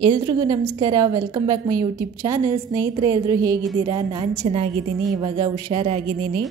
ಎಲ್ರಿಗೂ ನಮಸ್ಕಾರ. Welcome back my YouTube channel. ಸ್ನೇಹಿತರೆ, ಎಲ್ಲರೂ ಹೇಗಿದ್ದೀರಾ? ನಾನು ಚೆನ್ನಾಗಿದ್ದೀನಿ, ಇವಾಗ ಹುಷಾರಾಗಿದ್ದೀನಿ.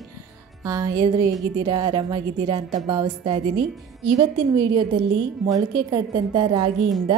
ಎಲ್ಲರೂ ಹೇಗಿದ್ದೀರಾ? ಆರಾಮಾಗಿದ್ದೀರಾ ಅಂತ ಭಾವಿಸ್ತಾ ಇದ್ದೀನಿ. ಇವತ್ತಿನ ವಿಡಿಯೋದಲ್ಲಿ ಮೊಳಕೆ ಕಟ್ಟಿದಂಥ ರಾಗಿಯಿಂದ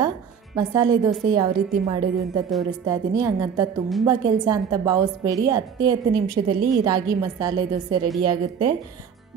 ಮಸಾಲೆ ದೋಸೆ ಯಾವ ರೀತಿ ಮಾಡೋದು ಅಂತ ತೋರಿಸ್ತಾ ಇದ್ದೀನಿ. ಹಂಗಂತ ತುಂಬ ಕೆಲಸ ಅಂತ ಭಾವಿಸ್ಬೇಡಿ. 10 ನಿಮಿಷದಲ್ಲಿ ಈ ರಾಗಿ ಮಸಾಲೆ ದೋಸೆ ರೆಡಿಯಾಗುತ್ತೆ.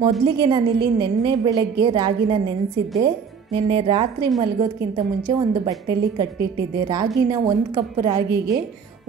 ಮೊದಲಿಗೆ ನಾನಿಲ್ಲಿ ನಿನ್ನೆ ಬೆಳಗ್ಗೆ ರಾಗಿನ ನೆನೆಸಿದ್ದೆ. ನಿನ್ನೆ ರಾತ್ರಿ ಮಲಗೋದಕ್ಕಿಂತ ಮುಂಚೆ ಒಂದು ಬಟ್ಟೆಯಲ್ಲಿ ಕಟ್ಟಿಟ್ಟಿದ್ದೆ. ರಾಗಿನ 1 ಕಪ್ ರಾಗಿಗೆ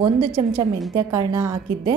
1 ಚಮಚ ಮೆಂತ್ಯ ಕಾಳನ್ನ ಹಾಕಿದ್ದೆ.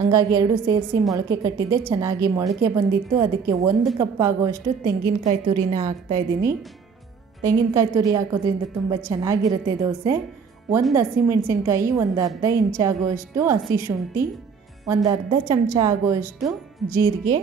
ಹಂಗಾಗಿ 2 ಸೇರಿಸಿ ಮೊಳಕೆ ಕಟ್ಟಿದ್ದೆ. ಚೆನ್ನಾಗಿ ಮೊಳಕೆ ಬಂದಿತ್ತು. ಅದಕ್ಕೆ 1 ಕಪ್ ಆಗೋಷ್ಟು ತೆಂಗಿನಕಾಯಿ ತುರಿನ ಹಾಕ್ತಾಯಿದ್ದೀನಿ. ತೆಂಗಿನಕಾಯಿ ತುರಿ ಹಾಕೋದ್ರಿಂದ ತುಂಬ ಚೆನ್ನಾಗಿರುತ್ತೆ ದೋಸೆ. 1 ಹಸಿಮೆಣಸಿನ್ಕಾಯಿ, 1 ಅರ್ಧ ಇಂಚ್ ಆಗೋಷ್ಟು ಹಸಿ ಶುಂಠಿ, 1 ಅರ್ಧ ಚಮಚ ಆಗೋಷ್ಟು ಜೀರಿಗೆ.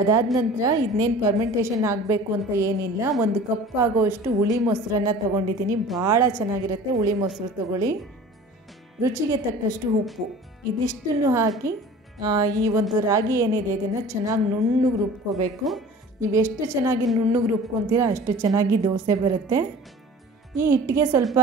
ಅದಾದ ನಂತರ ಇದನ್ನೇನು ಫರ್ಮೆಂಟೇಷನ್ ಆಗಬೇಕು ಅಂತ ಏನಿಲ್ಲ. 1 ಕಪ್ ಆಗೋಷ್ಟು ಹುಳಿ ಮೊಸರನ್ನು ತೊಗೊಂಡಿದ್ದೀನಿ. ಭಾಳ ಚೆನ್ನಾಗಿರುತ್ತೆ. ಹುಳಿ ಮೊಸರು ತೊಗೊಳ್ಳಿ. ರುಚಿಗೆ ತಕ್ಕಷ್ಟು ಉಪ್ಪು. ಇದಿಷ್ಟನ್ನು ಹಾಕಿ ಈ ಒಂದು ರಾಗಿ ಏನಿದೆ ಇದನ್ನು ಚೆನ್ನಾಗಿ ನುಣ್ಣಗೆ ರುಬ್ಕೋಬೇಕು. ನೀವು ಎಷ್ಟು ಚೆನ್ನಾಗಿ ನುಣ್ಣಗೆ ರುಬ್ಕೊತೀರೋ ಅಷ್ಟು ಚೆನ್ನಾಗಿ ದೋಸೆ ಬರುತ್ತೆ. ಈ ಹಿಟ್ಟಿಗೆ ಸ್ವಲ್ಪ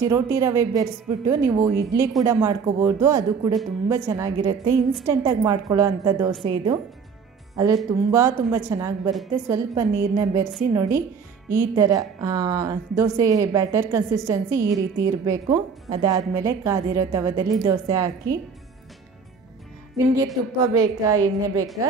ಚಿರೋಟಿ ರವೆ ಬೆರೆಸ್ಬಿಟ್ಟು ನೀವು ಇಡ್ಲಿ ಕೂಡ ಮಾಡ್ಕೋಬೋದು. ಅದು ಕೂಡ ತುಂಬ ಚೆನ್ನಾಗಿರುತ್ತೆ. ಇನ್ಸ್ಟೆಂಟಾಗಿ ಮಾಡ್ಕೊಳ್ಳೋ ಅಂಥ ದೋಸೆ ಇದು. ಆದರೆ ತುಂಬ ಚೆನ್ನಾಗಿ ಬರುತ್ತೆ. ಸ್ವಲ್ಪ ನೀರನ್ನ ಬೆರೆಸಿ ನೋಡಿ, ಈ ಥರ ದೋಸೆ ಬ್ಯಾಟರ್ ಕನ್ಸಿಸ್ಟೆನ್ಸಿ ಈ ರೀತಿ ಇರಬೇಕು. ಅದಾದಮೇಲೆ ಕಾದಿರೋ ತವದಲ್ಲಿ ದೋಸೆ ಹಾಕಿ. ನಿಮಗೆ ತುಪ್ಪ ಬೇಕಾ, ಎಣ್ಣೆ ಬೇಕಾ?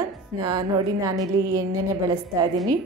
ನೋಡಿ, ನಾನಿಲ್ಲಿ ಎಣ್ಣೆನೇ ಬಳಸ್ತಾ ಇದ್ದೀನಿ.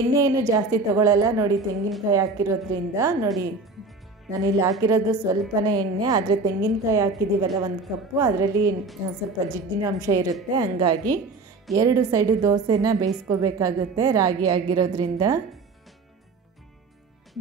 ಎಣ್ಣೆ ಏನು ಜಾಸ್ತಿ ತೊಗೊಳ್ಳಲ್ಲ. ನೋಡಿ, ತೆಂಗಿನಕಾಯಿ ಹಾಕಿರೋದ್ರಿಂದ ನೋಡಿ, ನಾನಿಲ್ಲಿ ಹಾಕಿರೋದು ಸ್ವಲ್ಪನೇ ಎಣ್ಣೆ. ಆದರೆ ತೆಂಗಿನಕಾಯಿ ಹಾಕಿದ್ದೀವಲ್ಲ 1 ಕಪ್ಪು, ಅದರಲ್ಲಿ ಸ್ವಲ್ಪ ಜಿಡ್ಡಿನ ಅಂಶ ಇರುತ್ತೆ. ಹಂಗಾಗಿ 2 ಸೈಡು ದೋಸೆನ ಬೇಯಿಸ್ಕೋಬೇಕಾಗುತ್ತೆ. ರಾಗಿ ಆಗಿರೋದ್ರಿಂದ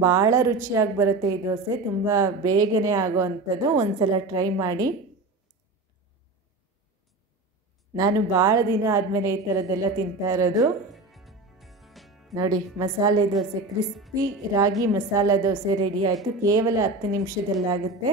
ಭಾಳ ರುಚಿಯಾಗಿ ಬರುತ್ತೆ ಈ ದೋಸೆ. ತುಂಬ ಬೇಗನೆ ಆಗೋವಂಥದ್ದು. ಒಂದು ಸಲ ಟ್ರೈ ಮಾಡಿ. ನಾನು ಭಾಳ ದಿನ ಆದಮೇಲೆ ಈ ಥರದ್ದೆಲ್ಲ ತಿಂತಾ ಇರೋದು. ನೋಡಿ, ಮಸಾಲೆ ದೋಸೆ, ಕ್ರಿಸ್ಪಿ ರಾಗಿ ಮಸಾಲೆ ದೋಸೆ ರೆಡಿ ಆಯಿತು. ಕೇವಲ 10 ನಿಮಿಷದಲ್ಲಾಗುತ್ತೆ.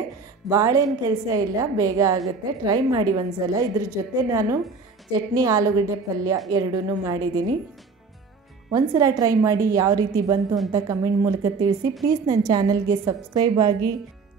ಭಾಳೇನು ಕೆಲಸ ಇಲ್ಲ, ಬೇಗ ಆಗುತ್ತೆ. ಟ್ರೈ ಮಾಡಿ ಒಂದು ಸಲ. ಇದ್ರ ಜೊತೆ ನಾನು ಚಟ್ನಿ, ಆಲೂಗಡ್ಡೆ ಪಲ್ಯ ಎರಡೂ ಮಾಡಿದ್ದೀನಿ. ಒಂದು ಸಲ ಟ್ರೈ ಮಾಡಿ. ಯಾವ ರೀತಿ ಬಂತು ಅಂತ ಕಮೆಂಟ್ ಮೂಲಕ ತಿಳಿಸಿ. ಪ್ಲೀಸ್ ನನ್ನ ಚಾನಲ್ಗೆ ಸಬ್ಸ್ಕ್ರೈಬ್ ಆಗಿ.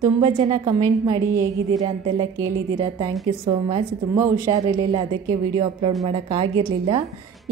ತುಂಬ ಜನ ಕಮೆಂಟ್ ಮಾಡಿ ಹೇಗಿದ್ದೀರಾ ಅಂತೆಲ್ಲ ಕೇಳಿದ್ದೀರಾ. Thank you so much. ತುಂಬ ಹುಷಾರಿರಲಿಲ್ಲ, ಅದಕ್ಕೆ ವಿಡಿಯೋ ಅಪ್ಲೋಡ್ ಮಾಡೋಕ್ಕಾಗಿರಲಿಲ್ಲ.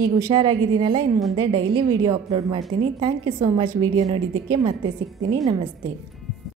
ಈಗ ಹುಷಾರಾಗಿದ್ದೀನಲ್ಲ, ಇನ್ನು ಮುಂದೆ ಡೈಲಿ ವಿಡಿಯೋ ಅಪ್ಲೋಡ್ ಮಾಡ್ತೀನಿ. Thank you so much video ನೋಡಿದ್ದಕ್ಕೆ. ಮತ್ತೆ ಸಿಗ್ತೀನಿ. ನಮಸ್ತೆ.